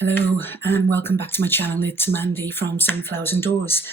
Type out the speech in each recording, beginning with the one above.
Hello and welcome back to my channel. It's Mandy from SunflowersAndDors.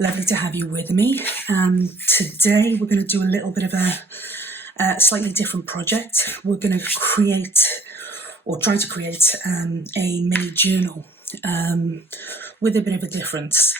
Lovely to have you with me. Today we're going to do a little bit of a slightly different project. We're going to create or try to create a mini journal with a bit of a difference.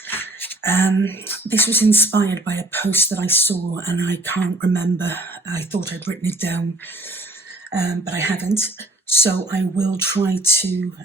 This was inspired by a post that I saw and I can't remember. I thought I'd written it down, but I haven't. So I will try to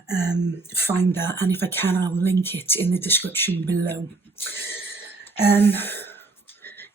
find that, and if I can, I'll link it in the description below.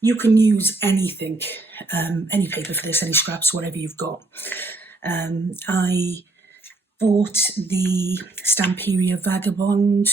You can use anything, any paper for this, any scraps, whatever you've got. I bought the Stamperia Vagabond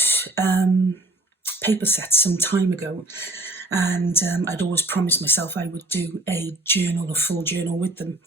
paper set some time ago, and I'd always promised myself I would do a full journal with them,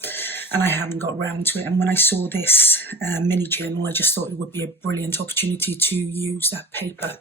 and I haven't got round to it. And when I saw this mini journal, I just thought it would be a brilliant opportunity to use that paper.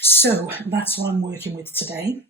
So that's what I'm working with today.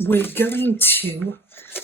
We're going to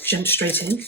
jump straight in.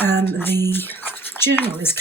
The journal is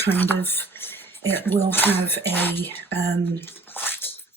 it will have a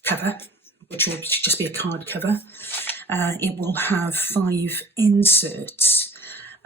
cover, which will just be a card cover. It will have 5 inserts,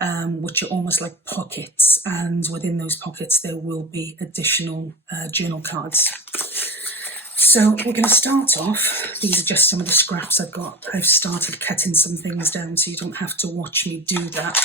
which are almost like pockets, and within those pockets there will be additional journal cards. So we're going to start off. These are just some of the scraps I've got. I've started cutting some things down so you don't have to watch me do that.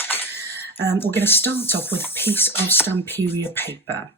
We're going to start off with a piece of Stamperia paper,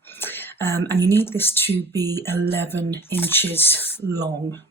and you need this to be 11 inches long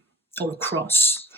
or across,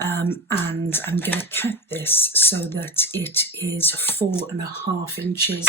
and I'm going to cut this so that it is 4.5 inches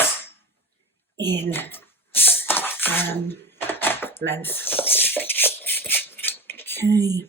in length. Okay.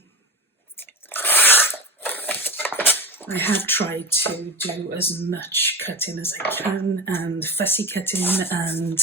I have tried to do as much cutting as I can, and fussy cutting and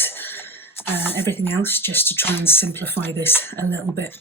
everything else, just to try and simplify this a little bit.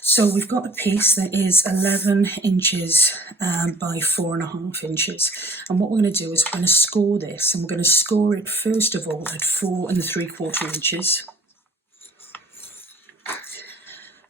So we've got a piece that is 11 inches by 4.5 inches. And what we're going to do is we're going to score this, and we're going to score it first of all at 4 3/4 inches.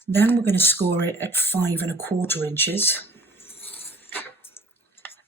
Then we're going to score it at 5 1/4 inches.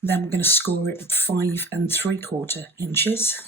Then we're going to score it at 5 3/4 inches.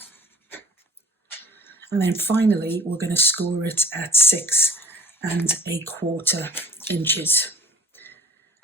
And then finally, we're going to score it at 6 1/4 inches.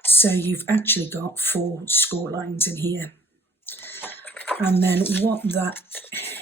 So you've actually got 4 score lines in here. And then what that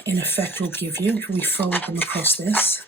in effect will give you, if we fold them across this,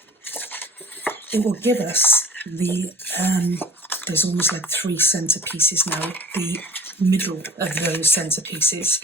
it will give us there's almost like 3 centerpieces now. The middle of those centerpieces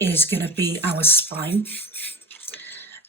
is going to be our spine.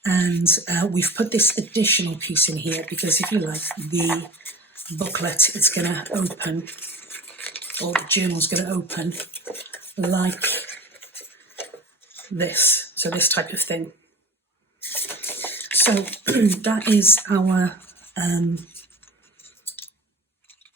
And we've put this additional piece in here because, if you like, the booklet is going to open, or the journal's going to open like this, so this type of thing. So that is our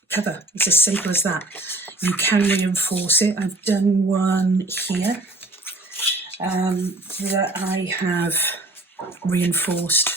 cover. It's as simple as that. You can reinforce it. I've done one here that I have reinforced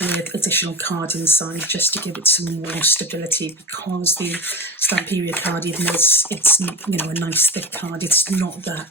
with additional card inside, just to give it some more stability, because the Stamperia card, even though it's a nice thick card, it's not that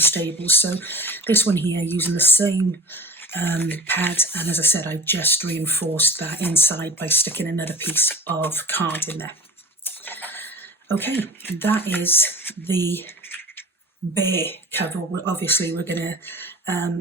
stable. So this one here, using the same pad, and as I said, I've just reinforced that inside by sticking another piece of card in there. Okay, that is the bare cover. Obviously we're going to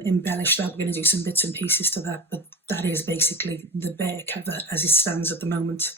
embellish that. We're going to do some bits and pieces to that, but that is basically the bare cover as it stands at the moment.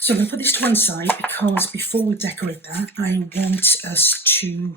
So I'm going to put this to one side, because before we decorate that, I want us to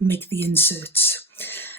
make the inserts.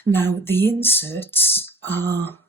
Now the inserts are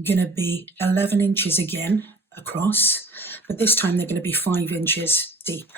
going to be 11 inches again across, but this time they're going to be 5 inches deep.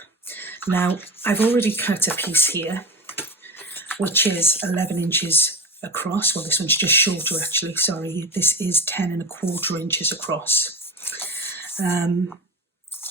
Now I've already cut a piece here which is 11 inches across. Well, this one's just shorter actually, sorry. This is 10 1/4 inches across. And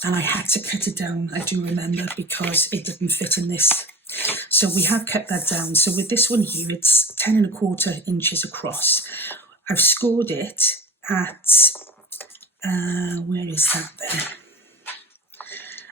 I had to cut it down, I do remember, because it didn't fit in this. So we have cut that down. So with this one here, it's 10 1/4 inches across. I've scored it at where is that there?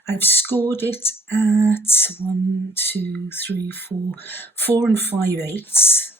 I've scored it at 1, 2, 3, 4, 4 and 5/8,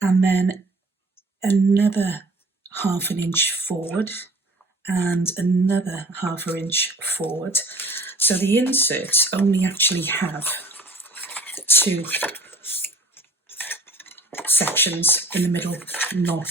and then another 1/2 inch forward and another 1/2 inch forward. So the inserts only actually have 2 sections in the middle, not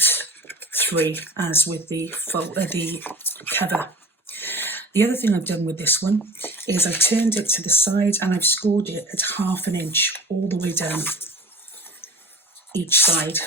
3, as with the cover. The other thing I've done with this one is I've turned it to the side and I've scored it at 1/2 inch all the way down each side.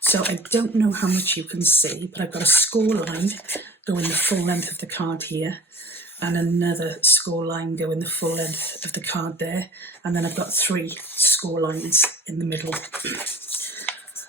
So I don't know how much you can see, but I've got a score line going the full length of the card here, and another score line going the full length of the card there, and then I've got 3 score lines in the middle.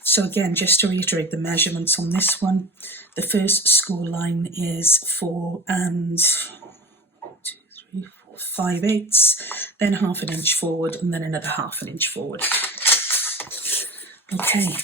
So again, just to reiterate the measurements on this one, the first score line is 4 and 5/8, then 1/2 inch forward, and then another 1/2 inch forward. Okay.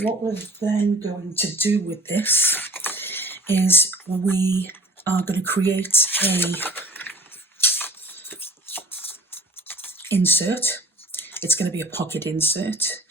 What we're then going to do with this is we are going to create a insert. It's going to be a pocket insert.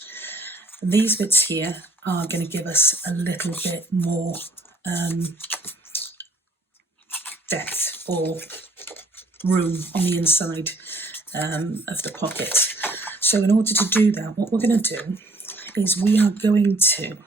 These bits here are going to give us a little bit more depth or room on the inside of the pocket. So in order to do that, what we're going to do is we are going to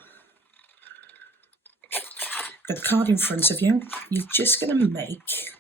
get the card in front of you. You're just going to make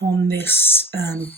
on this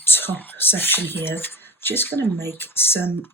top section here, just going to make some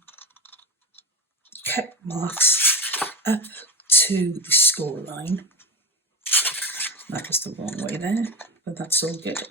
cut marks up to the score line. That was the wrong way there, but that's all good.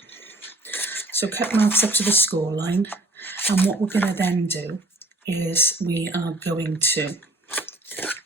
So cut marks up to the score line, and what we're going to then do is we are going to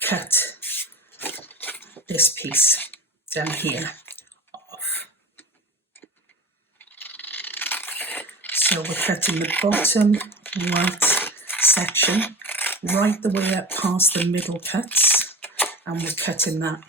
cut this piece down here off. So we're cutting the bottom right section right the way up past the middle cuts, and we're cutting that.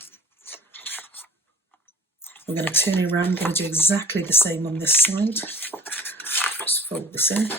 We're going to turn it around, we're going to do exactly the same on this side. Just fold this in,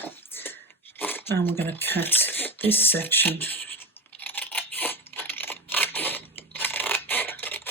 and we're going to cut this section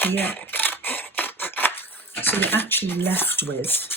here. So you're actually left with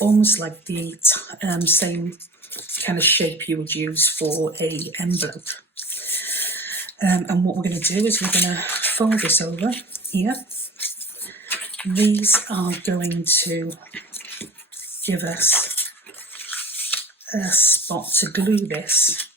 almost like the same kind of shape you would use for a envelope. And what we're going to do is we're going to fold this over here. These are going to give us a spot to glue this,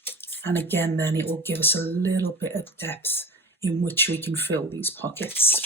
and again then it will give us a little bit of depth in which we can fill these pockets.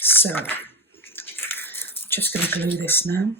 So I'm just going to glue this now.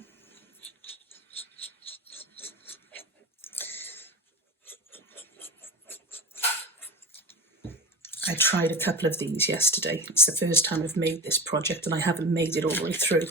I tried a couple of these yesterday. It's the first time I've made this project, and I haven't made it all the way through,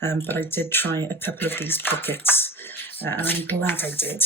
but I did try a couple of these pockets, and I'm glad I did,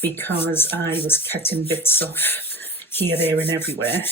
because I was cutting bits off here, there and everywhere.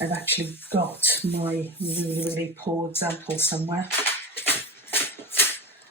I've actually got my really poor example somewhere,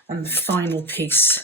and the final piece,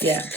yeah,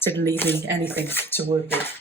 didn't leave me anything to work with.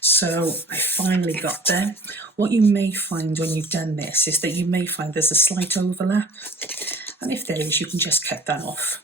So I finally got there. What you may find when you've done this is that you may find there's a slight overlap, and if there is, you can just cut that off.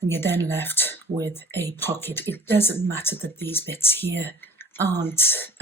And you're then left with a pocket. It doesn't matter that these bits here aren't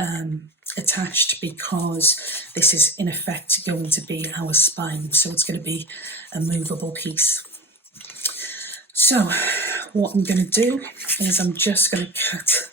attached, because this is in effect going to be our spine, so it's going to be a movable piece. So what I'm going to do is I'm just going to cut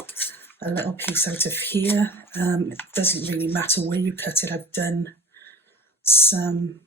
a little piece out of here. It doesn't really matter where you cut it. I've done some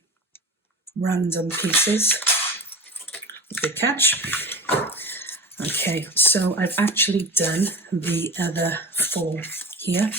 random pieces. Good catch. Okay, so I've actually done the other 4 here.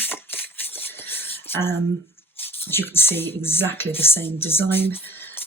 As you can see, exactly the same design.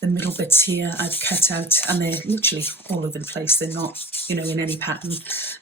The middle bits here I've cut out, and they're literally all over the place. They're not, you know, in any pattern,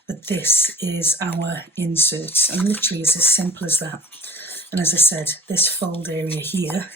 but this is our insert, and literally it's as simple as that. And as I said, this fold area here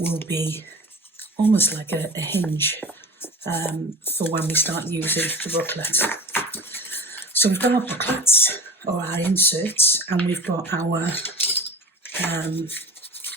will be almost like a hinge for when we start using the booklet. So we've got our booklets, or our inserts, and we've got our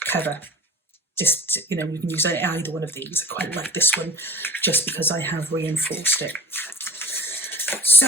cover. Just, you know, you can use either one of these. I quite like this one just because I have reinforced it. So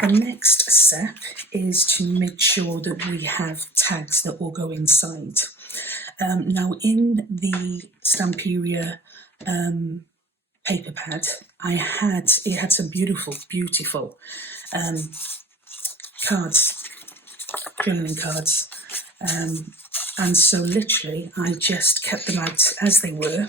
the next step is to make sure that we have tags that will go inside. Now in the Stamperia paper pad, it had some beautiful cards, journaling cards, and so literally I just kept them out as they were.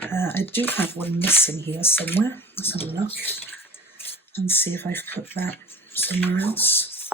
I do have one missing here somewhere. Let's have a look and see if I've put that somewhere else.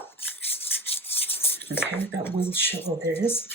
Okay, that will show. Oh, there it is.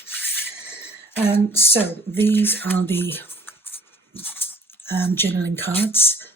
So these are the journaling cards.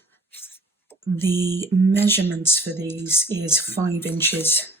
The measurements for these is 5 inches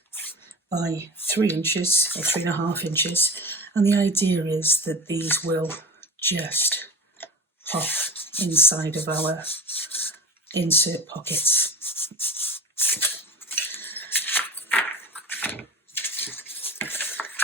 by 3 inches, or 3.5 inches, and the idea is that these will just pop inside of our insert pockets.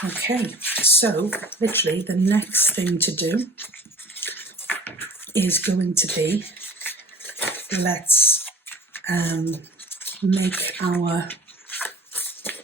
Okay, so literally the next thing to do is going to be, let's make our,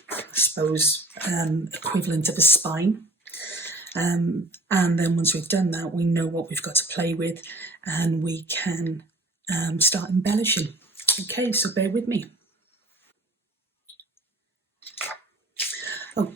I suppose, equivalent of a spine. And then once we've done that, we know what we've got to play with, and we can start embellishing. Okay, so bear with me. Oh,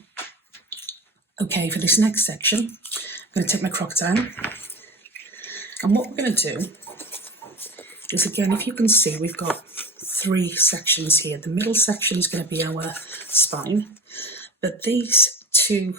okay, for this next section, I'm going to take my crocodile, and what we're going to do is, again, if you can see, we've got 3 sections here. The middle section is going to be our spine, but these 2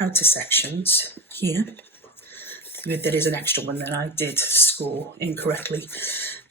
outer sections here, there is an extra one that I did score incorrectly,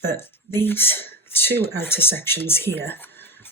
but these 2 outer sections here,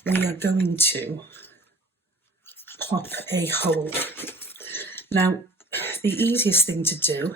we are going to pop a hole. Now, the easiest thing to do,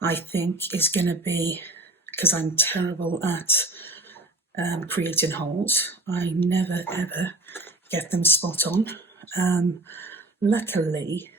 I think, is going to be, because I'm terrible at creating holes, I never ever get them spot on. Luckily,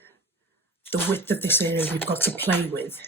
the width of this area we've got to play with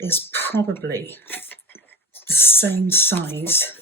is probably the same size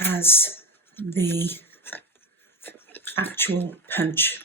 as the actual punch.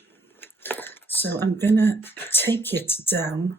So I'm going to take it down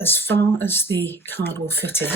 as far as the card will fit in,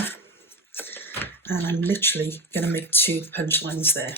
and I'm literally going to make 2 punch lines there.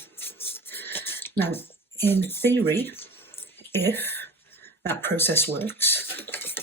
Now, in theory, if that process works,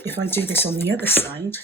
if I do this on the other side,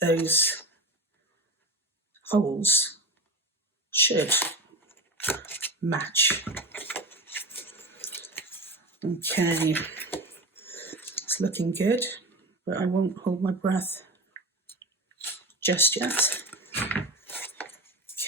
those holes should match. Okay, it's looking good, but I won't hold my breath just yet.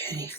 Okay,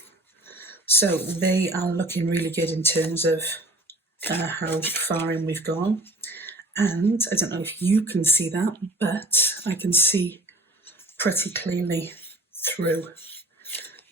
so they are looking really good in terms of how far in we've gone. And I don't know if you can see that, but I can see pretty clearly through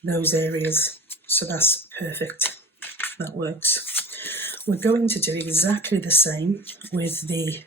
those areas. So that's perfect. That works. We're going to do exactly the same with the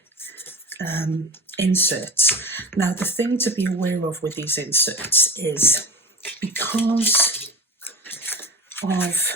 inserts. Now, the thing to be aware of with these inserts is, because of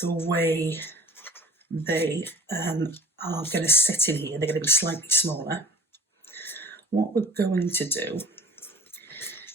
the way they are going to sit in here, they're going to be slightly smaller. What we're going to do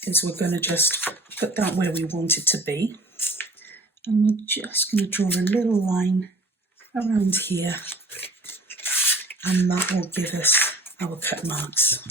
is we're going to just put that where we want it to be, and we're just going to draw a little line around here, and that will give us our cut marks.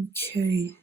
Okay,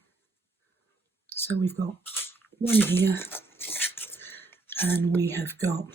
so we've got one here, and we have got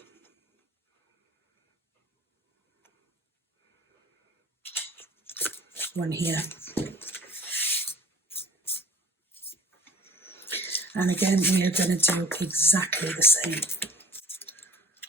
one here. And again, we are going to do exactly the same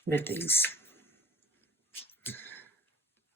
with these.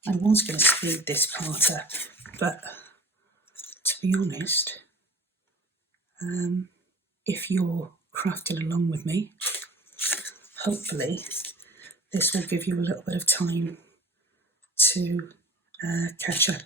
I was going to speed this part up, but to be honest, if you're crafting along with me, hopefully this will give you a little bit of time to catch up.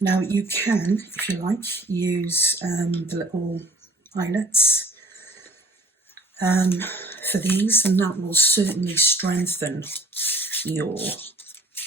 Now you can, if you like, use the little eyelets for these, and that will certainly strengthen your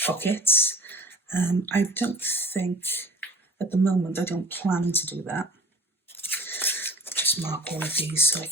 pockets. I don't think, at the moment, I don't plan to do that. Just mark all of these so I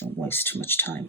don't waste too much time.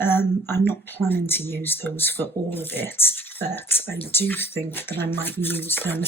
I'm not planning to use those for all of it, but I do think that I might use them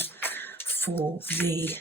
for the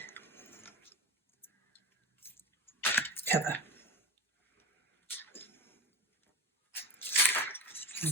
cover.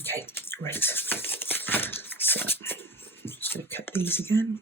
Okay, great. So I'm just going to cut these again.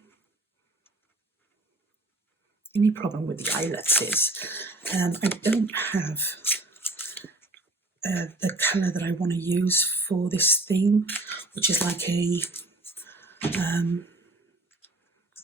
The only problem with the eyelets is I don't have the colour that I want to use for this theme, which is like a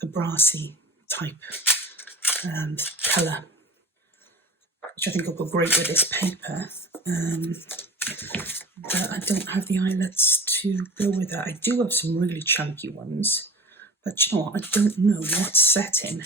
brassy type colour, which I think will go great with this paper. But I don't have the eyelets to go with that. I do have some really chunky ones, but you know what? I don't know what setting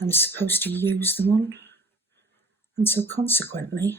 I'm supposed to use them on, and so consequently,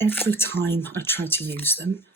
every time I try to use them,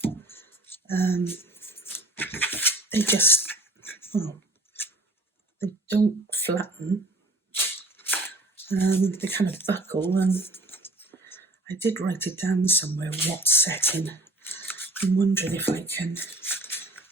they just, well, they don't flatten. They kind of buckle, and I did write it down somewhere, what setting. I'm wondering if I can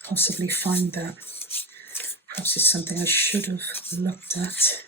possibly find that. Perhaps it's something I should have looked at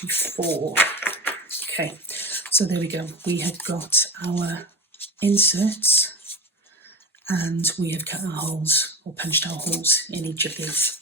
before. Okay, so there we go. We have got our inserts, and we have cut our holes, or punched our holes in each of these.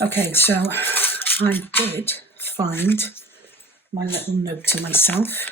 Okay, so I did find my little note to myself,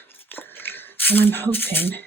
and I'm hoping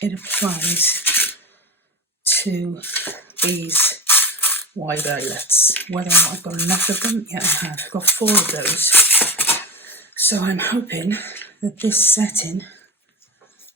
it applies to these wide eyelets. Whether or not I've got enough of them, yeah, I have. I've got 4 of those. So I'm hoping that this setting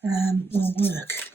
will work.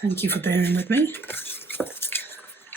Thank you for bearing with me.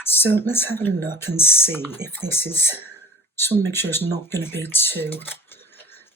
So let's have a look and see if this is, just want to make sure it's not going to be too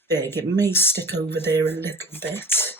big. It may stick over there a little bit,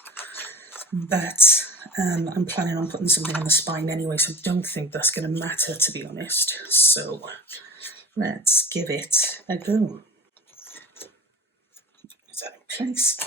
but I'm planning on putting something on the spine anyway, so I don't think that's going to matter, to be honest. So let's give it a go. Put that in place.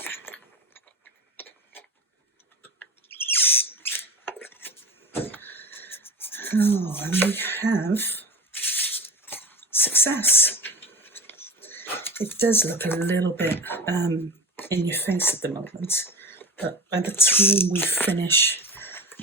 Oh, and we have success. It does look a little bit in your face at the moment, but by the time we finish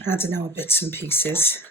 adding our bits and pieces,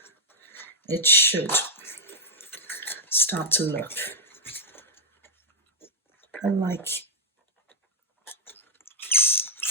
it should start to look like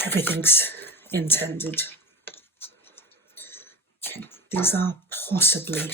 everything's intended. Okay, these are possibly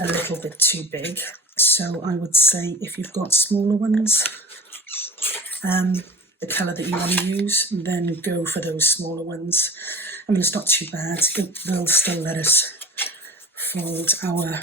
a little bit too big, so I would say if you've got smaller ones, the colour that you want to use, then go for those smaller ones. I mean, it's not too bad. It will still let us fold our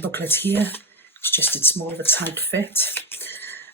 booklet here. It's just it's more of a tight fit.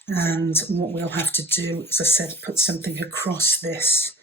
And what we'll have to do, as I said, put something across this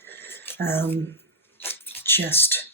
just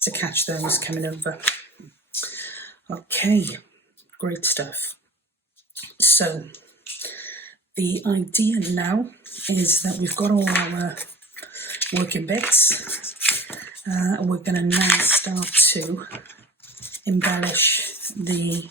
to catch those coming over. Okay, great stuff. So the idea now is that we've got all our working bits, and we're going to now start to embellish the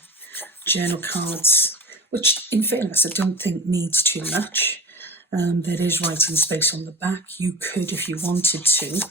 journal cards, which in fairness I don't think needs too much. There is writing space on the back. You could, if you wanted to,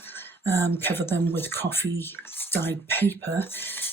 cover them with coffee dyed paper,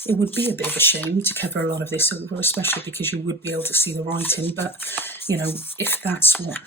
it would be a bit of a shame to cover a lot of this over, especially because you would be able to see the writing. But you know, if that's what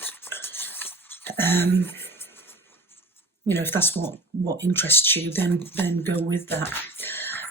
you know, if that's what interests you, then go with that.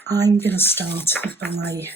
I'm going to start by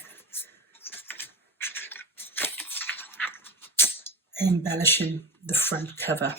embellishing the front cover.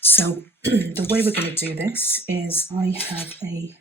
So the way we're going to do this is I have a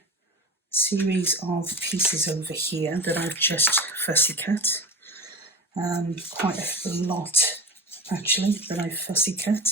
series of pieces over here that I've just fussy cut. Quite a lot actually that I've fussy cut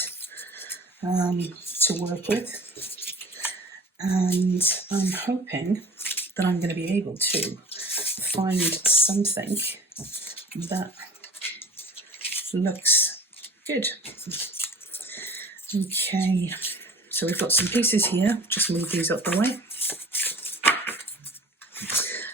to work with, and I'm hoping that I'm going to be able to find something that looks good. Okay, so we've got some pieces here, just move these up the way.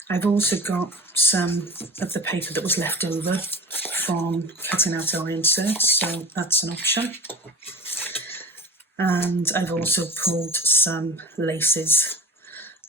I've also got some of the paper that was left over from cutting out our inserts, so that's an option. And I've also pulled some laces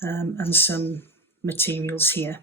and some materials here.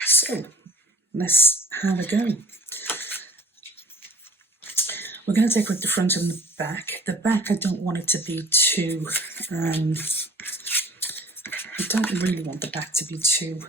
So let's have a go. We're going to decorate the front and the back. The back, I don't want it to be too, I don't really want the back to be too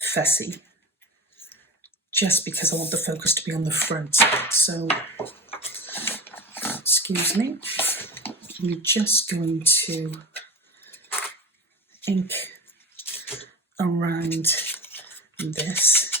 fussy, just because I want the focus to be on the front. So, excuse me, I'm just going to ink around this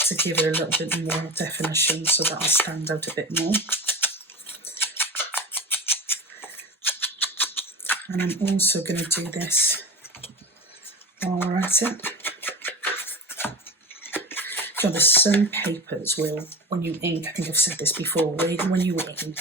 to give it a little bit more definition so that I'll stand out a bit more. And I'm also going to do this while we're at it. So there's some papers where when you ink, I think I've said this before, when you ink,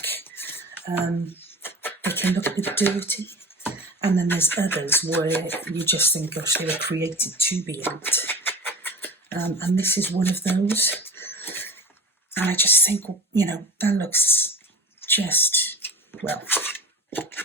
they can look a bit dirty. And then there's others where you just think, gosh, they were created to be inked. And this is one of those. And I just think, well, you know, that looks just, well,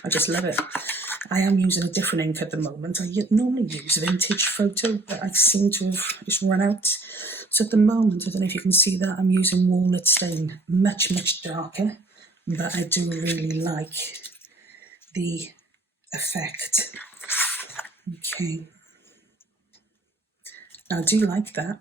I just love it. I am using a different ink at the moment. I normally use Vintage Photo, but I seem to have just run out. So at the moment, I don't know if you can see that, I'm using Walnut Stain, much, much darker, but I do really like the effect. Okay. Now, I do like that.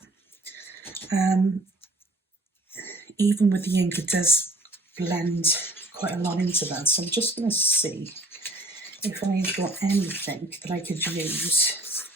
Even with the ink, it does blend quite a lot into that. So I'm just going to see if I've got anything that I could use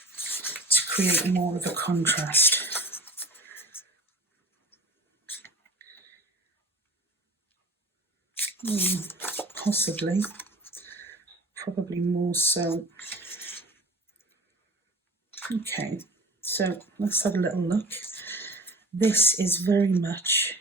to create more of a contrast. Possibly, probably more so. Okay, so let's have a little look. This is very much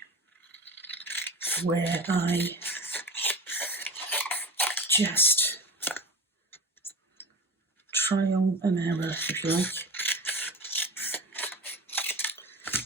where I just trial and error, if you like.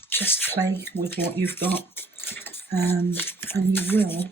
Just play with what you've got, and you will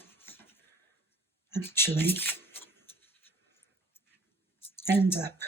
actually end up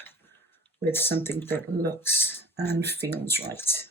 with something that looks and feels right.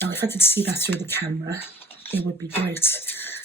Now, if I could see that through the camera, it would be great.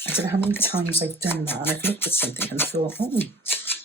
I don't know how many times I've done that, and I've looked at something and thought, oh,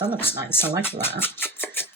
that looks nice, I like that.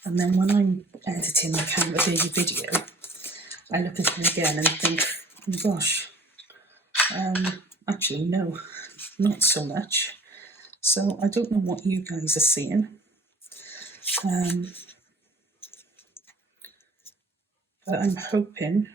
And then when I'm editing the video, I look at it again and think, oh gosh, actually no, not so much. So I don't know what you guys are seeing. But I'm hoping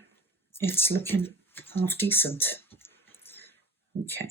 it's looking half decent. Okay,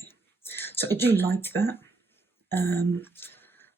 so I do like that.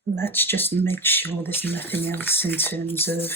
Let's just make sure there's nothing else in terms of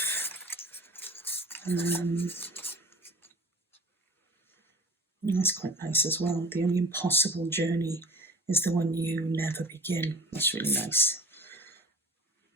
that's quite nice as well. The only impossible journey is the one you never begin. That's really nice.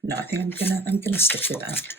No, I think I'm gonna stick with that.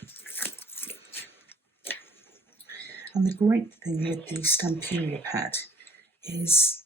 And the great thing with the Stamperia pad is,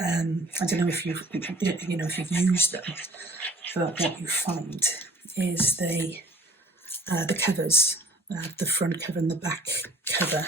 I don't know if you've used them, but what you find is they the covers, the front cover and the back cover,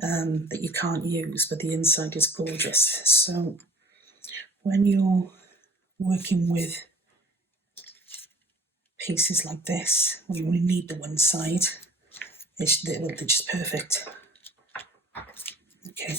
that you can't use, but the inside is gorgeous. So when you're working with pieces like this, when you only need the one side, they're just perfect. Okay,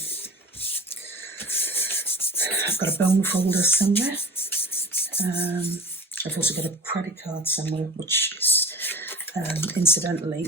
I've got a bone folder somewhere. I've also got a credit card somewhere, which is incidentally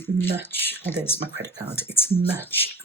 there's my credit card. It's much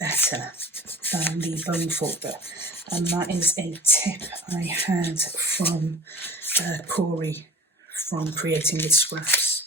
better than the bone folder, and that is a tip I had from Corey from Creating with Scraps.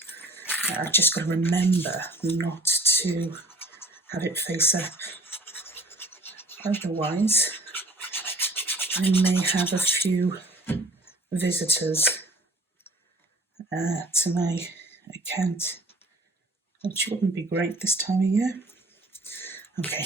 I've just got to remember not to have it face up, otherwise I may have a few visitors to my account, which wouldn't be great this time of year. Okay.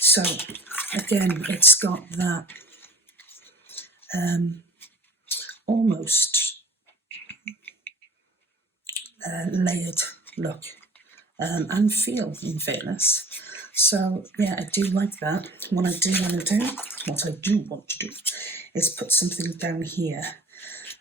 So again, it's got that almost layered look and feel, in fairness. So yeah, I do like that. What I do want to do is put something down here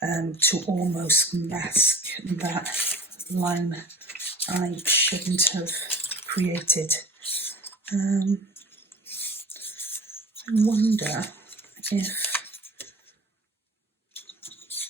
to almost mask that line I shouldn't have created. I wonder if,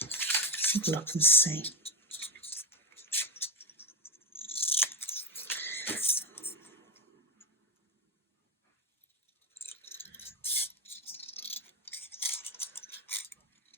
let's have a look and see.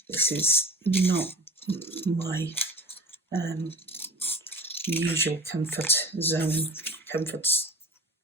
This is not my usual comfort zone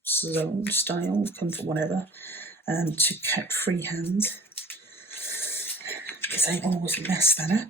style, comfort whatever, to cut freehand, because I always mess that up,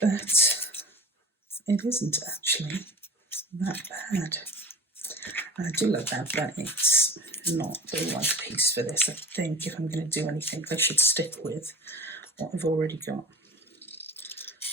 but it isn't actually that bad. I do love that, but it's not the right piece for this. I think if I'm going to do anything, I should stick with what I've already got,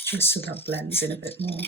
just so that blends in a bit more.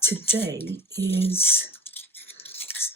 Today is,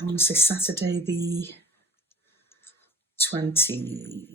I want to say Saturday the 20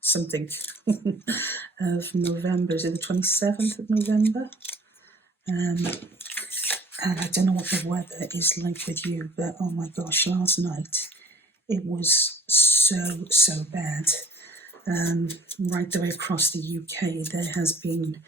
something of November. Is it the 27th of November? And I don't know what the weather is like with you, but oh my gosh, last night it was so bad. Right the way across the UK there has been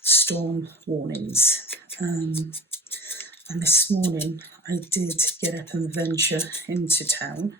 storm warnings, and this morning I did get up and venture into town,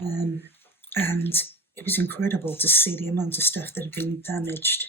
and it was incredible to see the amount of stuff that had been damaged,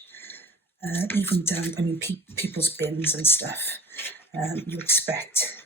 even down, people's bins and stuff. You expect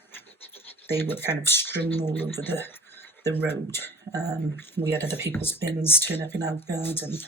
they were kind of strewn all over the road. We had other people's bins turn up in our garden,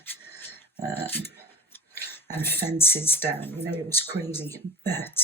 and fences down, it was crazy. But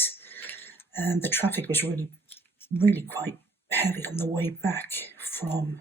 the traffic was really quite heavy on the way back from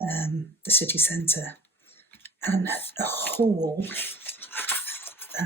the city centre, and a whole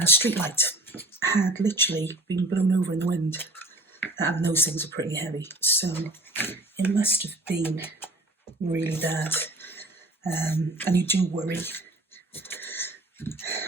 street light had literally been blown over in the wind, and those things are pretty heavy, so it must have been really bad. And you do worry.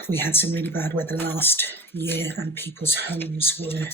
We had some really bad weather last year, and people's homes were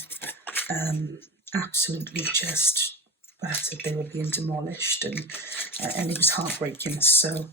absolutely just battered. They were being demolished, and it was heartbreaking. So,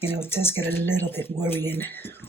it does get a little bit worrying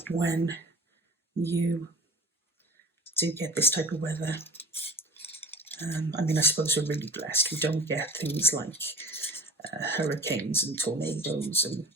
when you do get this type of weather. I suppose we're really blessed. We don't get things like hurricanes and tornadoes and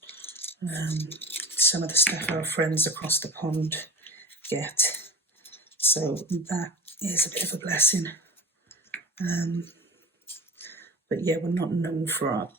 some of the stuff our friends across the pond get. So that is a bit of a blessing. But yeah, we're not known for our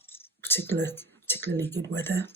particularly good weather.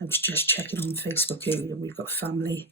I was just checking on Facebook earlier. We've got family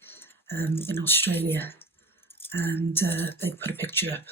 in Australia, and they put a picture up,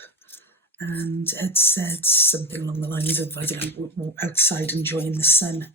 and had said something along the lines of, I don't know, we're outside enjoying the sun.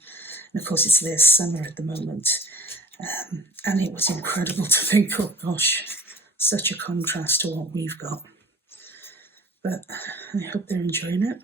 And of course it's their summer at the moment. And it was incredible to think, oh gosh, such a contrast to what we've got. But I hope they're enjoying it.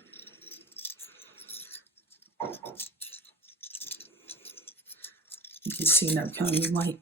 You can see now, can't you, my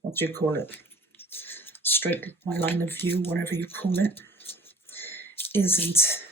what do you call it? Straight, my line of view, whatever you call it, isn't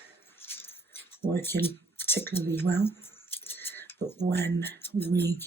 working particularly well. But when we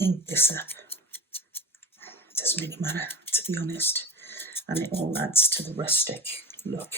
ink this up, it doesn't really matter, to be honest. And it all adds to the rustic look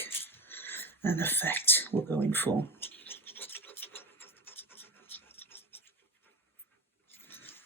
and effect we're going for.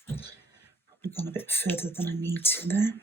Probably gone a bit further than I need to there.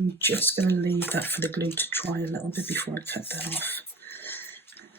I'm just going to leave that for the glue to dry a little bit before I cut that off.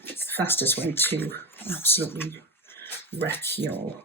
It's the fastest way to absolutely wreck your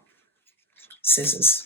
scissors.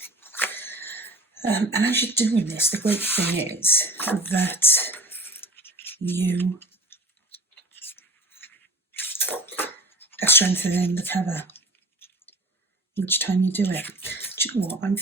And as you're doing this, the great thing is that you are strengthening the cover each time you do it. Do you know what? I'm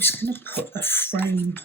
just going to put a frame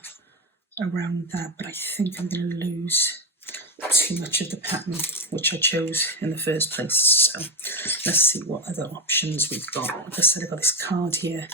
around that, but I think I'm going to lose too much of the pattern which I chose in the first place. So let's see what other options we've got. Like I said, I've got this card here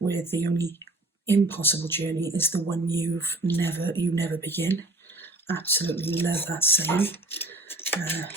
where the only impossible journey is the one you never begin. Absolutely love that saying.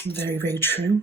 Very, very true.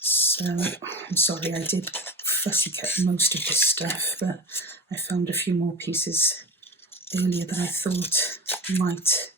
So I'm sorry I did fussy cut most of this stuff, but I found a few more pieces earlier that I thought might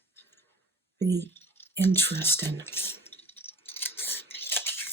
be interesting.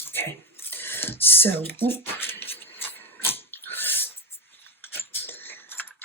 Okay, so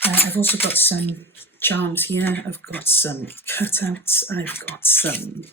I've also got some charms here. I've got some cutouts. I've got some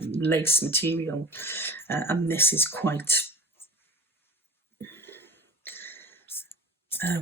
lace material, and this is quite.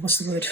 What's the word?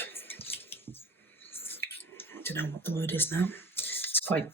I don't know what the word is now. It's quite,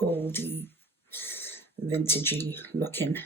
oldie, vintagey looking.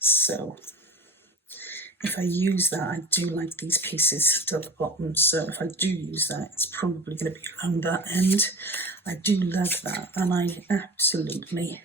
So if I use that, I do like these pieces to the bottom. So if I do use that, it's probably going to be around that end. I do love that, and I absolutely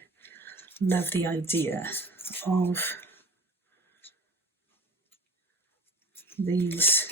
love the idea of these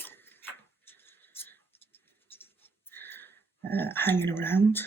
hanging around.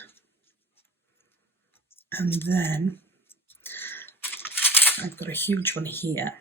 And then I've got a huge one here,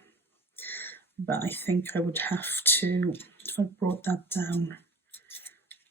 but I think I would have to, if I brought that down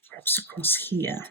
perhaps across here,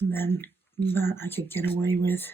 and then that I could get away with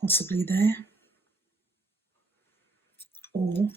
possibly there, or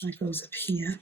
that goes up here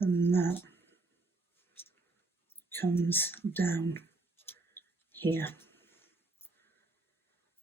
and that comes down here. I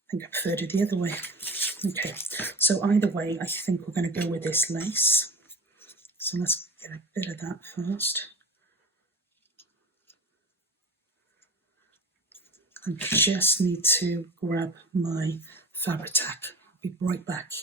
think I preferred it the other way. Okay, so either way, I think we're going to go with this lace. So let's get a bit of that first. I just need to grab my fabric tack. I'll be right back.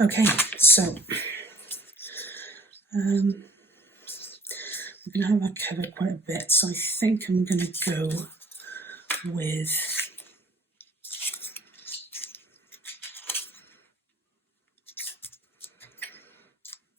Okay, so I'm going to have that covered quite a bit, so I think I'm going to go with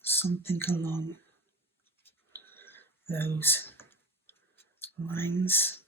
something along those lines.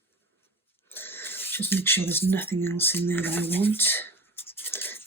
Just make sure there's nothing else in there that I want.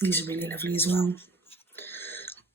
These are really lovely as well.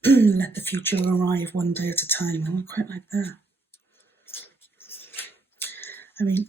Let the future arrive one day at a time. I quite like that. I mean,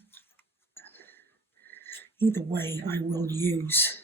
either way, I will use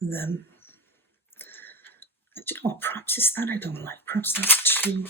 them. Oh, perhaps it's that I don't like. Perhaps that's too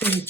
big.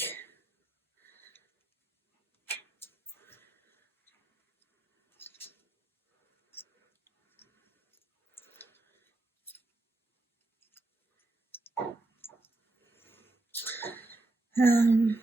I'm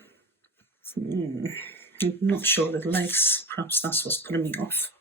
not sure the legs, perhaps that's what's putting me off.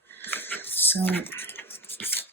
So, let's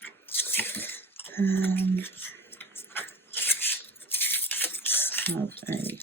have a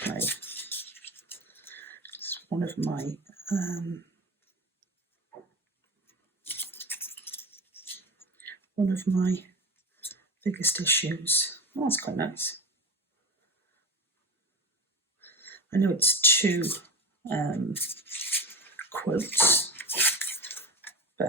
play. It's one of my biggest issues. Oh, that's quite nice. I know it's 2 quotes, but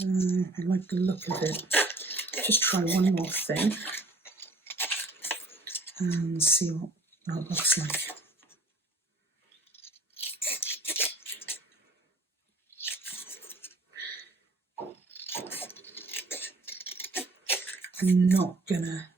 I like the look of it. Just try one more thing and see what that looks like. I'm not gonna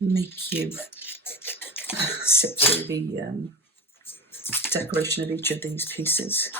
make you sit through the decoration of each of these pieces.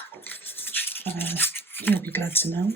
You'll be glad to know.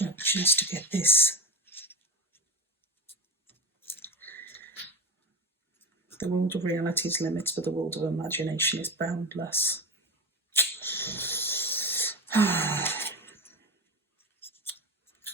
But just to get this, the world of reality is limits, but the world of imagination is boundless.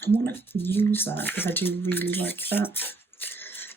I want to use that because I do really like that.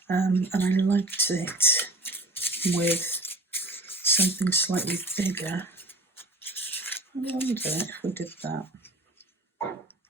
And I liked it with something slightly bigger. I wonder if we did that,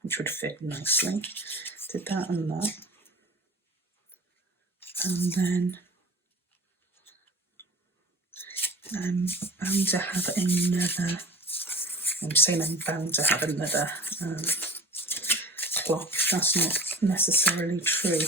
which would fit nicely. Did that and that. And then I'm bound to have another, I'm saying I'm bound to have another clock. That's not necessarily true.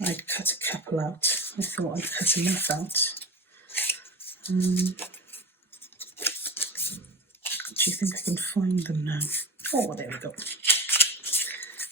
I'd cut a couple out. I thought I'd cut enough out. Do you think I can find them now? Oh, there we go.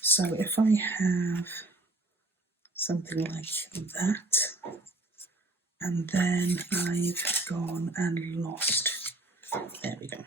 So if I have something like that, and then I've gone and lost, there we go.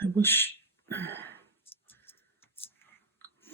I wish,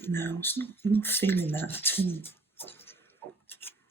no, it's not, I'm not feeling that at all.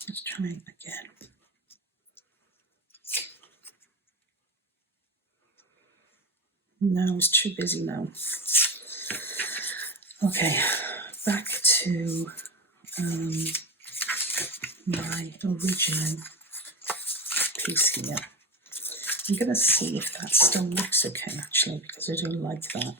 Let's try it again. No, it's too busy now. Okay, back to my original piece here. I'm going to see if that still looks okay, actually, because I do like that.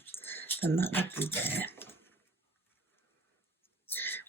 Then that would be there.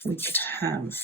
We could have,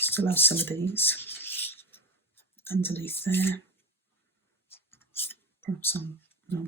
still have some of these underneath there. Perhaps on, no.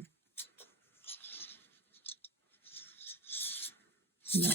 No.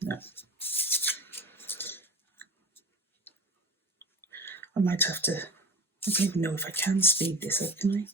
No. I might have to, I don't even know if I can speed this up, can I?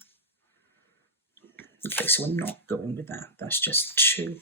Okay, so we're not going with that. That's just too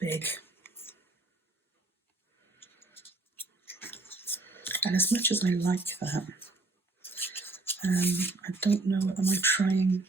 big. And as much as I like that, I don't know, am I trying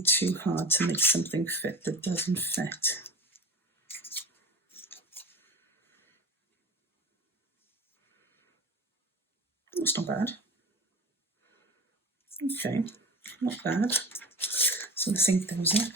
too hard to make something fit that doesn't fit? That's not bad. Okay, not bad. So let's sync those up.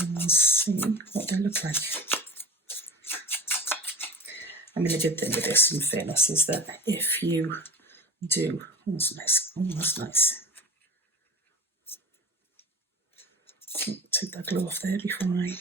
And we'll see what they look like. I mean, the good thing with this, in fairness, is that if you do, oh, that's nice. Oh, that's nice. Take that glue off there before I.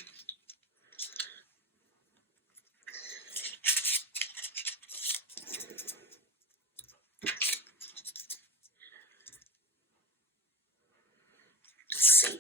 See,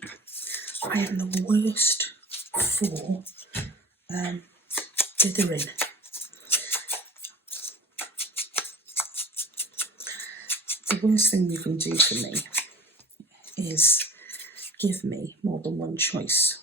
I am the worst for dithering. The the worst thing you can do for me is give me more than one choice.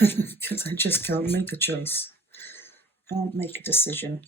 Because I just can't make a choice, can't make a decision.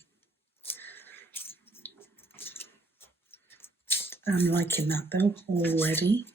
I'm liking that though already,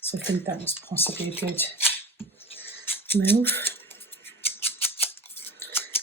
so I think that was possibly a good move.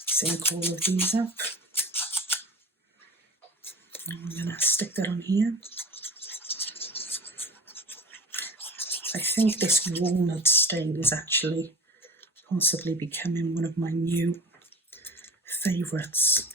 Sync all of these up. I'm going to stick that on here. I think this walnut stain is actually possibly becoming one of my new favourites.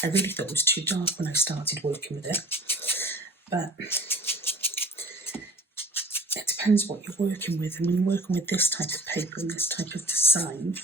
I really thought it was too dark when I started working with it, but it depends what you're working with. And when you're working with this type of paper and this type of design,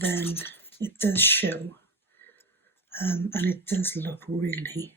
then it does show, and it does look really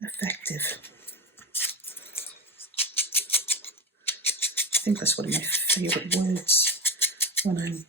effective. I think that's one of my favourite words when I'm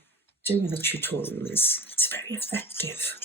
doing a tutorial is it's very effective.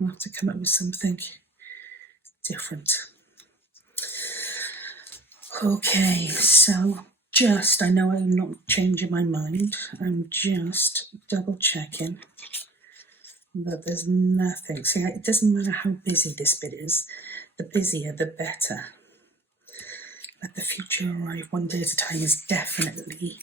I'll have to come up with something different. Okay, so I know I'm not changing my mind, I'm just double checking that there's nothing. See, it doesn't matter how busy this bit is, the busier the better. Let the future arrive one day at a time is definitely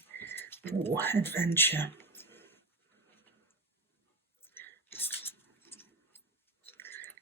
adventure.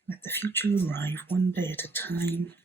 Let the future arrive one day at a time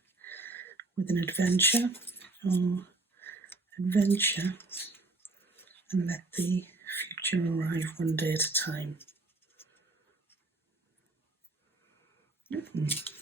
with an adventure, or adventure, and let the future arrive one day at a time.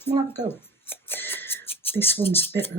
We'll have a go. This one's a bit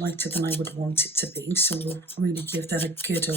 lighter than I would want it to be, so we'll really give that a good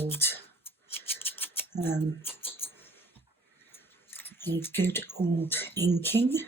old inking.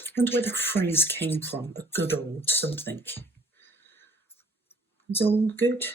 I wonder where the phrase came from, a good old something. Is old good?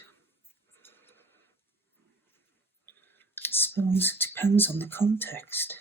I suppose it depends on the context.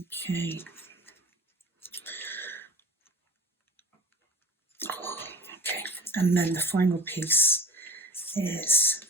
Okay. Okay, and then the final piece is,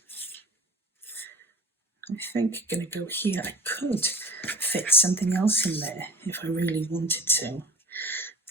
I think, going to go here. I could fit something else in there if I really wanted to.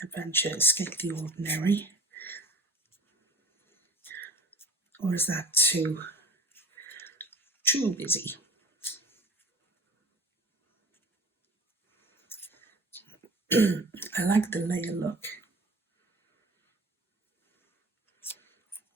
Adventure, escape the ordinary. Or is that too busy? I like the layer look.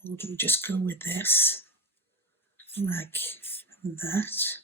Or do we just go with this, like that,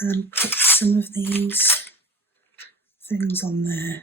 and put some of these things on there?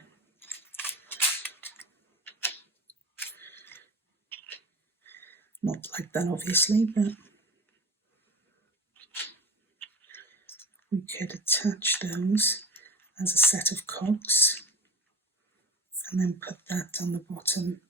Not like that, obviously, but we could attach those as a set of cogs and then put that on the bottom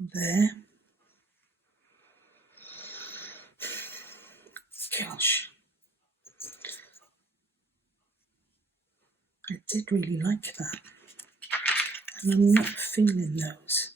there. Gosh, I did really like that, and I'm not feeling those.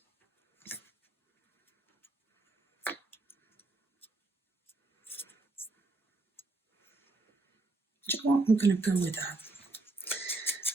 Do you know what? I'm going to go with that.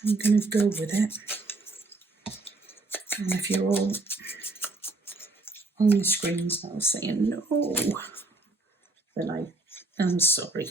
I'm going to go with it. And if you're all on your screens now saying no, then I am sorry.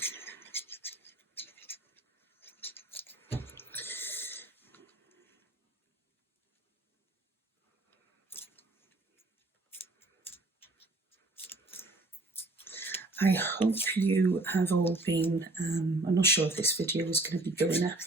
I hope you have all been, I'm not sure if this video is going to be going up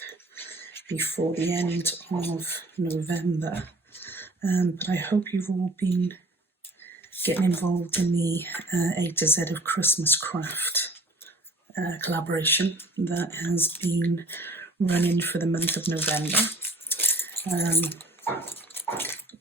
before the end of November, but I hope you've all been getting involved in the A to Z of Christmas Craft collaboration that has been running for the month of November.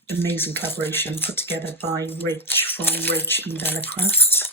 Amazing collaboration put together by Rich from Rich Embella Crafts.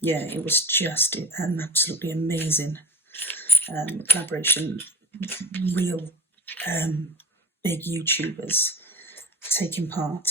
Yeah, it was just an absolutely amazing collaboration. Real big YouTubers taking part.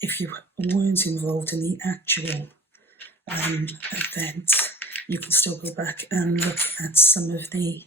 If you weren't involved in the actual event, you can still go back and look at some of the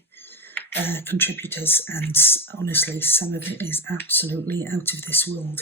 contributors, and honestly, some of it is absolutely out of this world.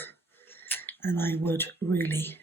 And I would really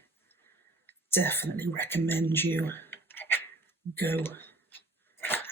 definitely recommend you go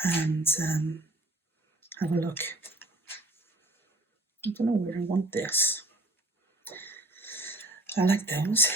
and have a look. I don't know where I want this. I like those.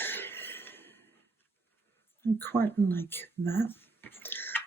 I quite like that.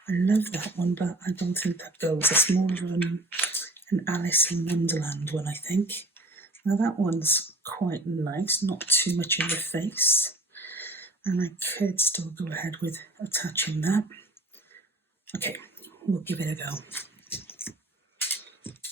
I love that one, but I don't think that goes. It's more of an Alice in Wonderland one, I think. Now that one's quite nice, not too much in your face. And I could still go ahead with attaching that. Okay, we'll give it a go.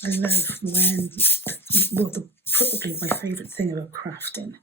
I love when, well, probably my favourite thing about crafting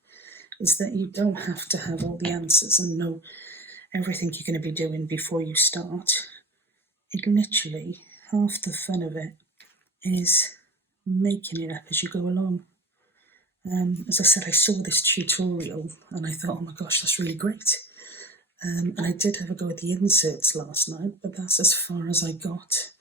is that you don't have to have all the answers and know everything you're going to be doing before you start. It literally, half the fun of it is making it up as you go along. As I said, I saw this tutorial and I thought, oh my gosh, that's really great. And I did have a go at the inserts last night, but that's as far as I got.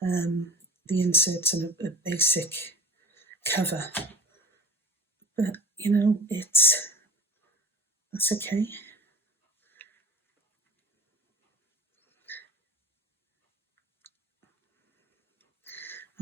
The inserts and a basic cover. But, you know, that's okay.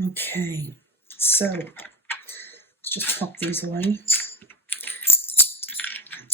Okay, so let's just pop these away.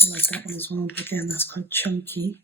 I like that one as well, but again, that's quite chunky,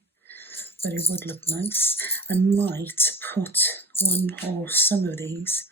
but it would look nice. I might put one or some of these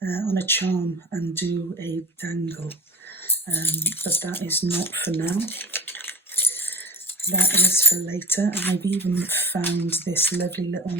on a charm and do a dangle, but that is not for now. That is for later. And I've even found this lovely little, I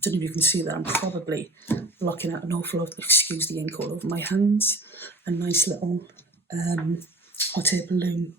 don't know if you can see that, I'm probably blocking out an awful lot, excuse the ink all over my hands, a nice little hot air balloon.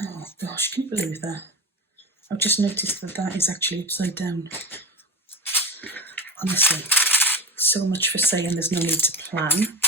Oh gosh, can you believe that? I've just noticed that that is actually upside down. Honestly, so much for saying there's no need to plan.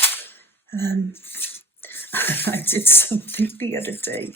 I did something the other day,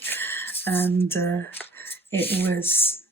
and it was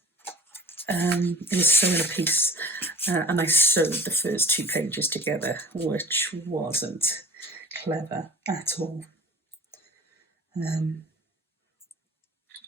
sewing a piece, and I sewed the first 2 pages together, which wasn't clever at all.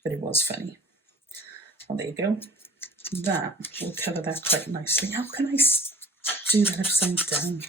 But it was funny. Well, there you go. That will cover that quite nicely. How can I do that upside down?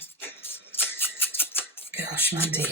Gosh, Mandy.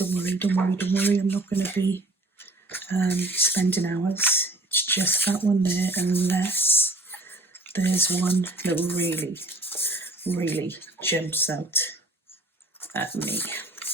Don't worry. I'm not going to be spending hours. It's just that one there, unless there's one that really jumps out at me,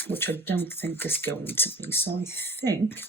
which I don't think is going to be. So I think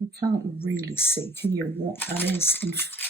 you can't really see, can you, what that is?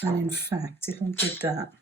And in fact, if I did that,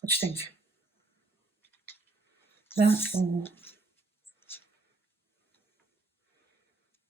what do you think? That or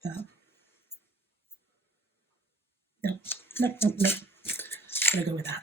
that? No. I'll go with that.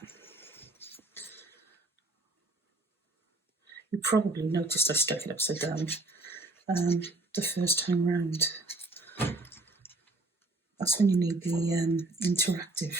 You probably noticed I stuck it upside down the first time round. That's when you need the interactive.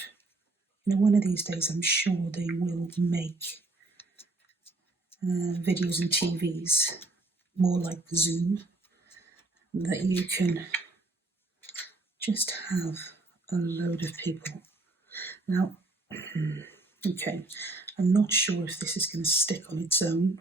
You know, one of these days I'm sure they will make videos and TVs more like Zoom, that you can just have a load of people. Now, okay, I'm not sure if this is going to stick on its own,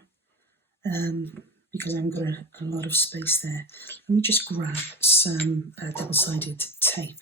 because I haven't got a lot of space there. Let me just grab some double-sided tape.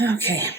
Okay.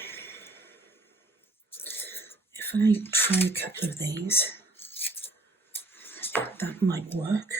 If I try a couple of these, that might work.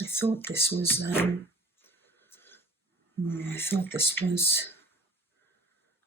I thought this was,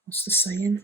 what's the saying?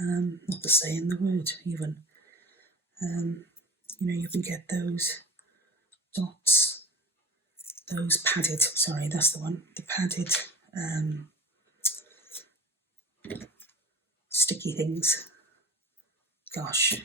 Not the saying, the word even. You know, you can get those dots, those padded, sorry, that's the one, the padded sticky things. Gosh,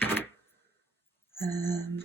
I'm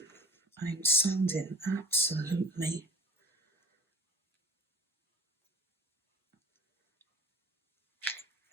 sounding absolutely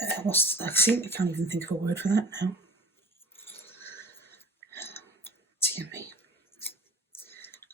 I can't even think of a word for that now. Dear me.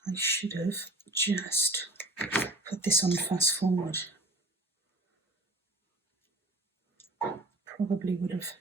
I should have just put this on fast forward. Probably would have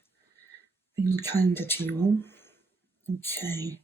been kinder to you all. Okay,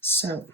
so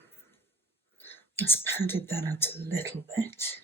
let's padded that out a little bit.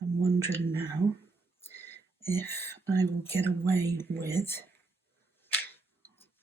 I'm wondering now if I will get away with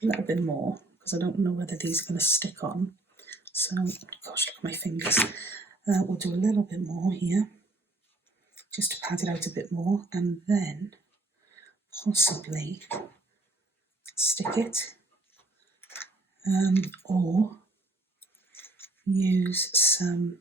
a little bit more, because I don't know whether these are going to stick on. So, gosh, look at my fingers. We'll do a little bit more here, just to pad it out a bit more, and then possibly stick it, or use some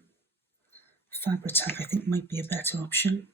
Fabri-Tac. I think might be a better option,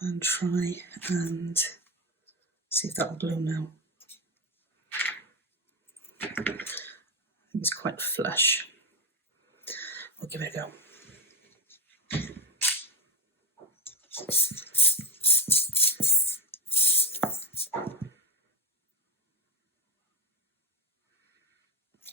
and try and see if that'll glue now. I think it's quite flush. We'll give it a go.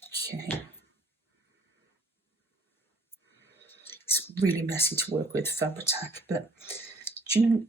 Okay. It's really messy to work with Fabri-Tac, but do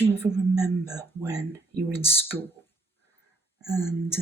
you ever remember when you were in school and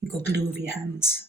you got glue over your hands,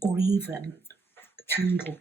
or even a candle,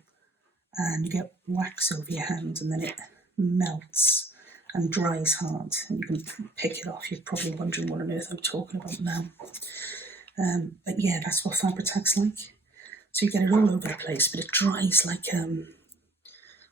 and you get wax over your hand and then it melts and dries hard and you can pick it off? You're probably wondering what on earth I'm talking about now. But yeah, that's what Fabri-Tac's like. So you get it all over the place, but it dries like,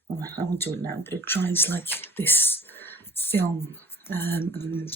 well, I won't do it now, but it dries like this film. And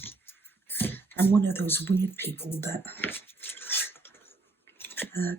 I'm one of those weird people that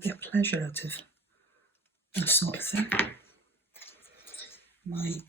get pleasure out of that sort of thing. My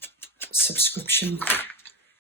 subscription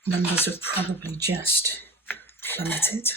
numbers have probably just plummeted.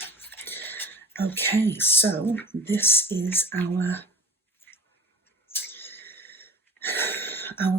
Okay, so this is our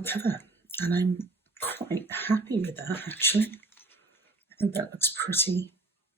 cover, and I'm quite happy with that actually. I think that looks pretty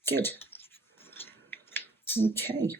good. Okay,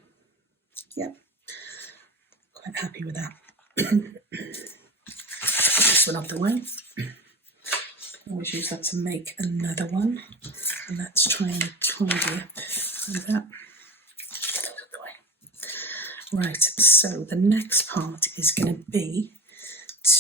yeah, quite happy with that. This one out the way. Always use that to make another one. And let's try and tidy up like that. Right, so the next part is going to be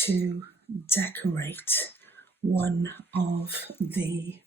to decorate one of the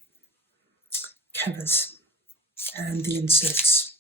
covers and the inserts.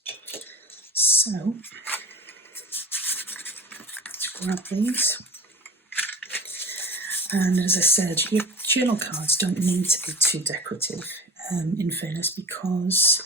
So, let's grab these. And as I said, your journal cards don't need to be too decorative, in fairness, because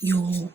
you're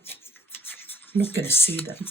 not going to see them.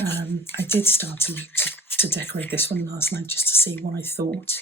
I did start to decorate this one last night just to see what I thought.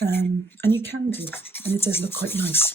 And you can do, and it does look quite nice.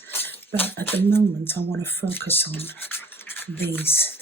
But at the moment, I want to focus on these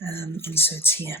inserts here.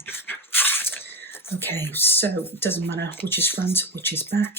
Okay, so it doesn't matter which is front, which is back.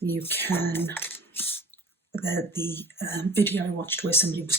You can, the video I watched where somebody was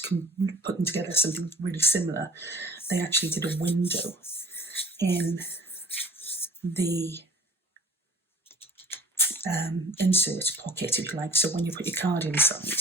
putting together something really similar, they actually did a window in the insert pocket, if you like. So when you put your card inside,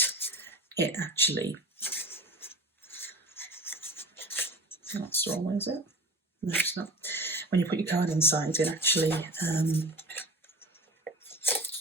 it actually, that's the wrong way, is it? No, it's not. when you put your card inside, it actually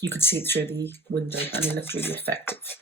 you could see it through the window, and it looked really effective.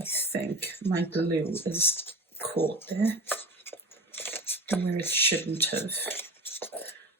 I think my glue is caught there where it shouldn't have.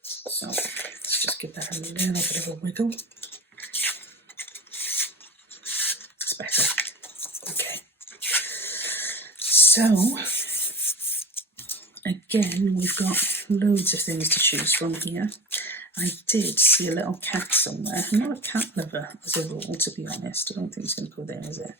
So let's just give that a little bit of a wiggle. It's better. Okay. So again, we've got loads of things to choose from here. I did see a little cat somewhere. I'm not a cat lover as a rule, to be honest. I don't think it's going to go there, is it?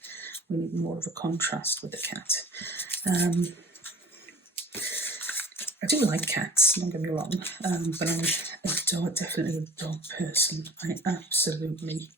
We need more of a contrast with the cat. I do like cats, don't get me wrong, but I'm definitely a dog person. I absolutely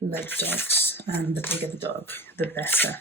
love dogs, and the bigger the dog, the better.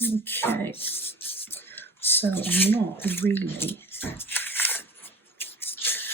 Okay, so I'm not really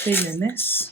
feeling this.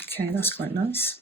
Okay, that's quite nice.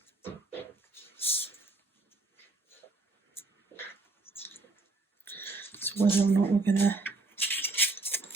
So whether or not we're going to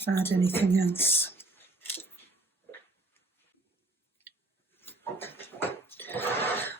add anything else.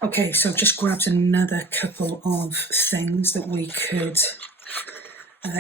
Okay, so I've just grabbed another couple of things that we could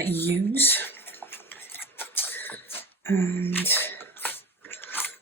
use. And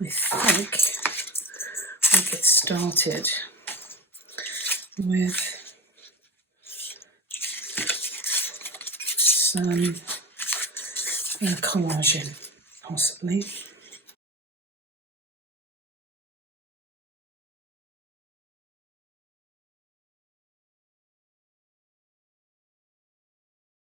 I think we'll get started with some collaging, possibly.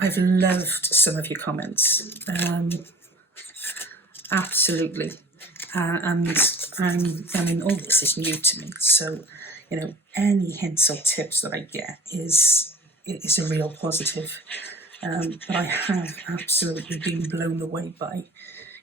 I've loved some of your comments, absolutely, and I mean, all this is new to me, so you know, any hints or tips that I get is a real positive. But I have absolutely been blown away by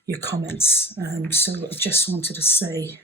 your comments, so I just wanted to say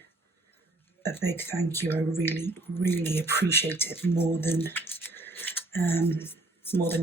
a big thank you. I really, really appreciate it more than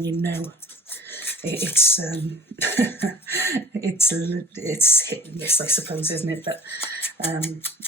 you know. It's it's hit and miss, I suppose, isn't it? But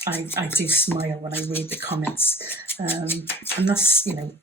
I do smile when I read the comments, and that's, you know,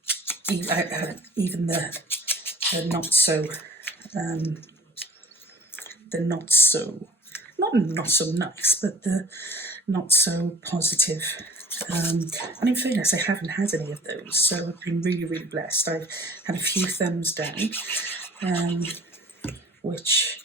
even the not so not so nice, but the not so positive. And in fairness, I haven't had any of those, so I've been really, really blessed. I've had a few thumbs down, which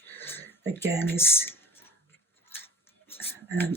again is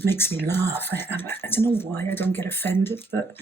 makes me laugh. I don't know why I don't get offended, but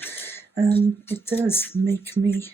it does make me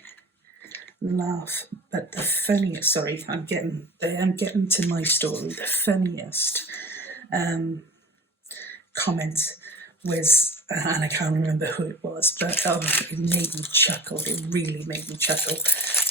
laugh. But the funniest, sorry, I'm getting to my story. The funniest comment was, and I can't remember who it was, but it made me chuckle. It really made me chuckle,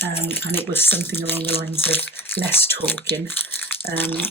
and it was something along the lines of less talking,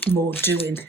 more doing.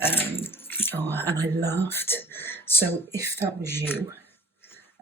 And I laughed. So if that was you,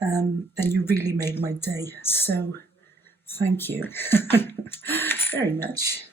then you really made my day. So thank you very much.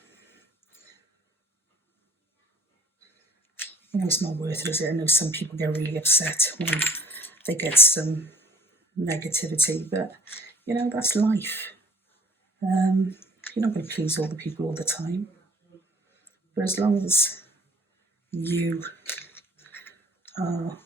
You know, it's not worth it, is it? I know some people get really upset when they get some negativity, but you know, that's life. You're not going to please all the people all the time, but as long as you are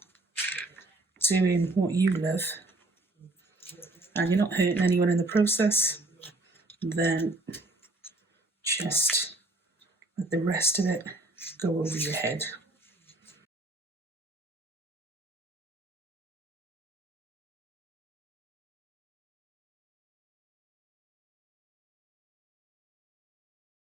doing what you love and you're not hurting anyone in the process, then just let the rest of it go over your head.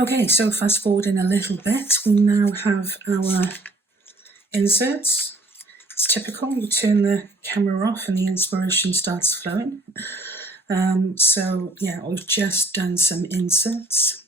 Okay, so fast forwarding a little bit, we now have our inserts. It's typical, you turn the camera off and the inspiration starts flowing. So yeah, we've just done some inserts.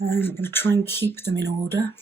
I'm going to try and keep them in order.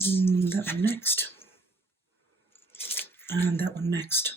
That one next. And that one next.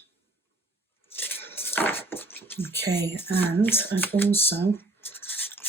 Okay, and I've also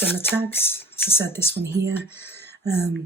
done the tags. As I said, this one here,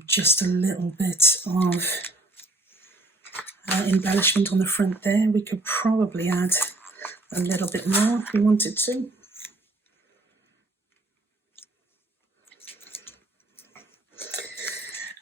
just a little bit of embellishment on the front there. We could probably add a little bit more if we wanted to.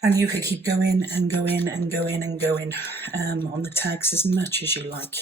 And you could keep going and going and going and going on the tags as much as you like.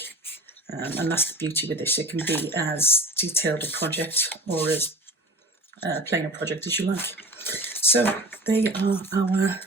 And that's the beauty with this. It can be as detailed a project or as plain a project as you like. So they are our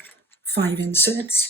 5 inserts.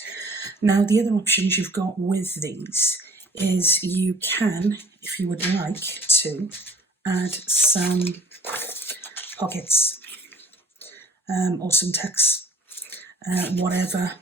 Now the other options you've got with these is you can, if you would like to, add some pockets or some text. Whatever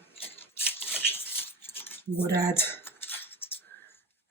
would add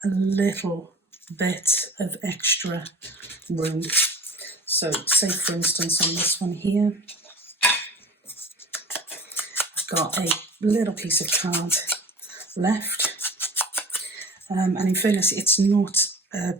a little bit of extra room. So say for instance on this one here, I've got a little piece of card left, and in fairness it's not a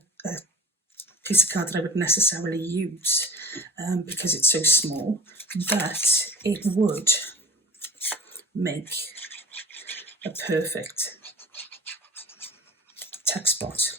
piece of card that I would necessarily use because it's so small, but it would make a perfect text spot.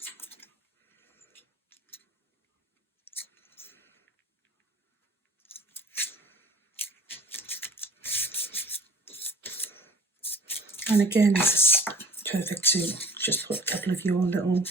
And again, this is perfect to just put a couple of your little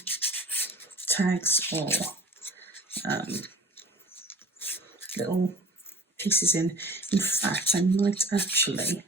tags or little pieces in. In fact, I might actually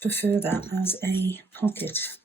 prefer that as a pocket.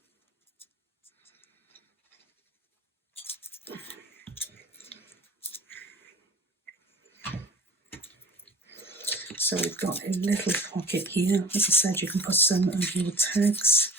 So we've got a little pocket here. As I said, you can put some of your tags.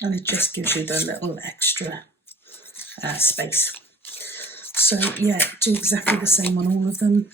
And it just gives you the little extra space. So yeah, do exactly the same on all of them.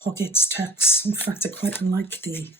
Pockets, tucks. In fact, I quite like the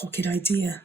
pocket idea.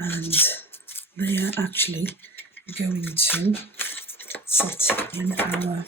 And they are actually going to sit in our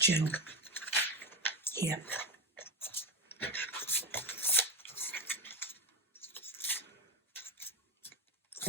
journal here.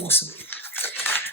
Awesome.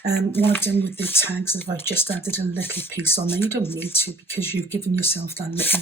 What I've done with the tags is I've just added a little piece on there. You don't need to because you've given yourself that little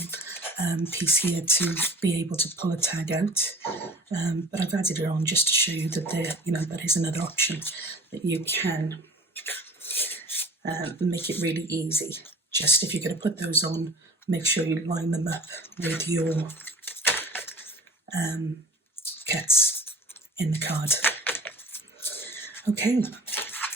piece here to be able to pull a tag out. But I've added it on just to show you that that is another option that you can make it really easy. Just if you're going to put those on, make sure you line them up with your cuts in the card. Okay,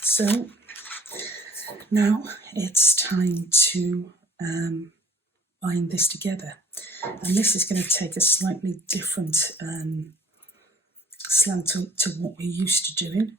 so now it's time to bind this together. And this is going to take a slightly different slant to what we're used to doing.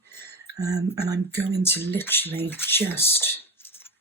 And I'm going to literally just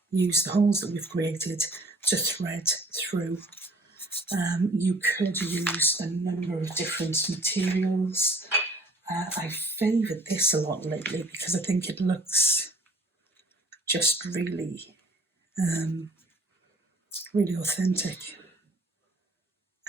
use the holes that we've created to thread through. You could use a number of different materials. I've favoured this a lot lately because I think it looks just really, really authentic.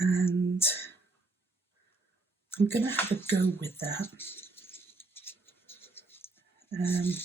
And I'm going to have a go with that.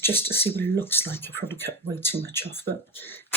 Just to see what it looks like. I've probably cut way too much off, but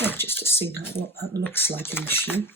yeah, just to see what that looks like initially.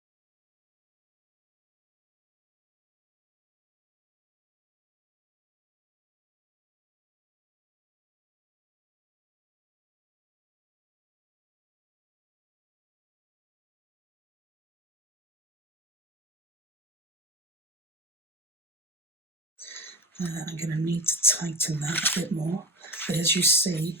I'm going to need to tighten that a bit more, but as you see,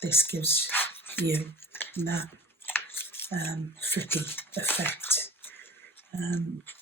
this gives you that flicky effect.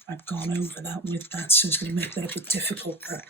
I've gone over that with that, so it's going to make that a bit difficult, but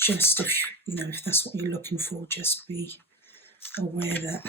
just if you know, if that's what you're looking for, just be aware that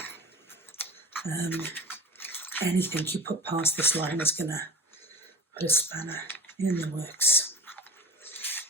anything you put past this line is going to put a spanner in the works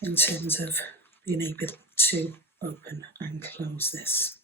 in terms of being able to open and close this.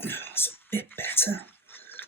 It's a bit better.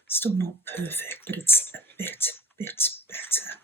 Still not perfect, but it's a bit better.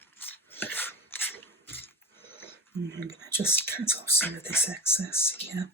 I'm going to just cut off some of this excess here.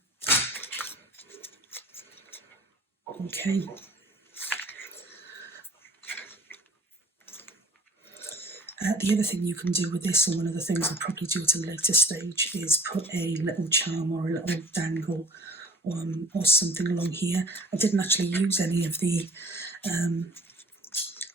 Okay. The other thing you can do with this, and one of the things I'll probably do at a later stage, is put a little charm or a little dangle or something along here. I didn't actually use any of the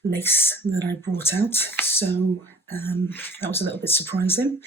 lace that I brought out, so that was a little bit surprising.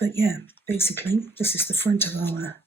But yeah, basically this is the front of our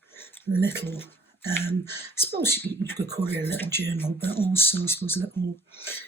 little, I suppose you could call it a little journal, but also I suppose little,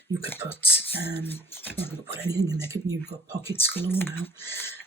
you could put, well, you could put anything in there, couldn't you? You've got pockets galore now,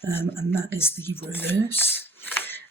and that is the reverse.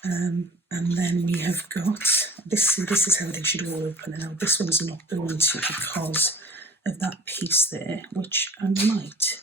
And then we have got, this is how they should all open. Now this one's not going to because of that piece there, which I might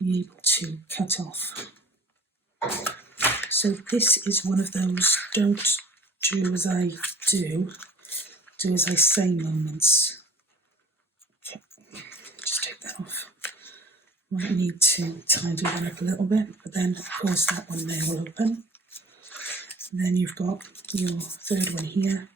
be able to cut off. So this is one of those don't do as I do as I say moments. Okay, just take that off. Might need to tidy that up a little bit, but then of course that one there will open. And then you've got your third one here,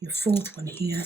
your fourth one here,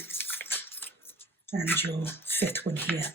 and your fifth one here.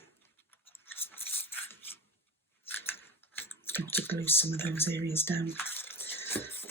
Got to glue some of those areas down.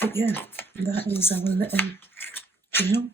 But yeah, that is our little journal,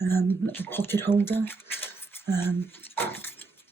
little pocket holder.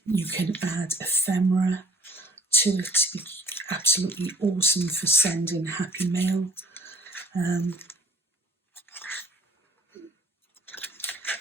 You can add ephemera to it. It's absolutely awesome for sending happy mail.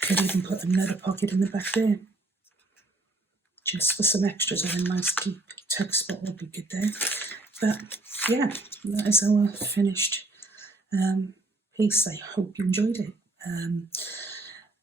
Could even put another pocket in the back there, just for some extras, or a nice deep tuck spot would be good there. But yeah, that is our finished piece. I hope you enjoyed it.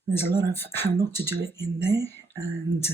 There's a lot of how not to do it in there, and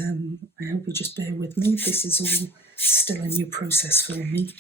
I hope you just bear with me. This is all still a new process for me,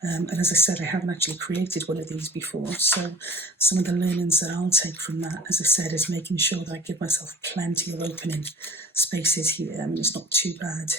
and as I said, I haven't actually created one of these before, so some of the learnings that I'll take from that, as I said, is making sure that I give myself plenty of opening spaces here. I mean, it's not too bad,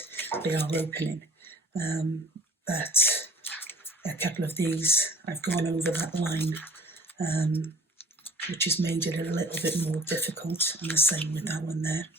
they are opening, but a couple of these I've gone over that line, which has made it a little bit more difficult, and the same with that one there.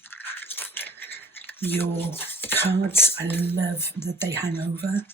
Your cards, I love that they hang over,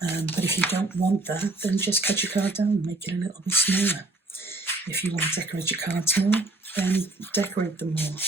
but if you don't want that, then just cut your card down and make it a little bit smaller. If you want to decorate your cards more, then decorate them more.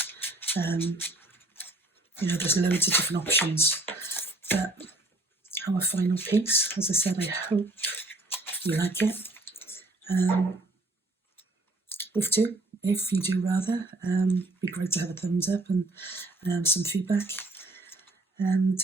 You know, there's loads of different options. But our final piece, as I said, I hope you like it. If you do rather, be great to have a thumbs up and some feedback. And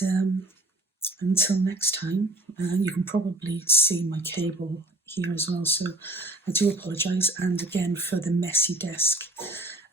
until next time, you can probably see my cable here as well, so I do apologise, and again for the messy desk.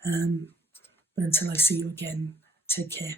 But until I see you again, take care.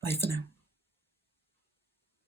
Bye for now.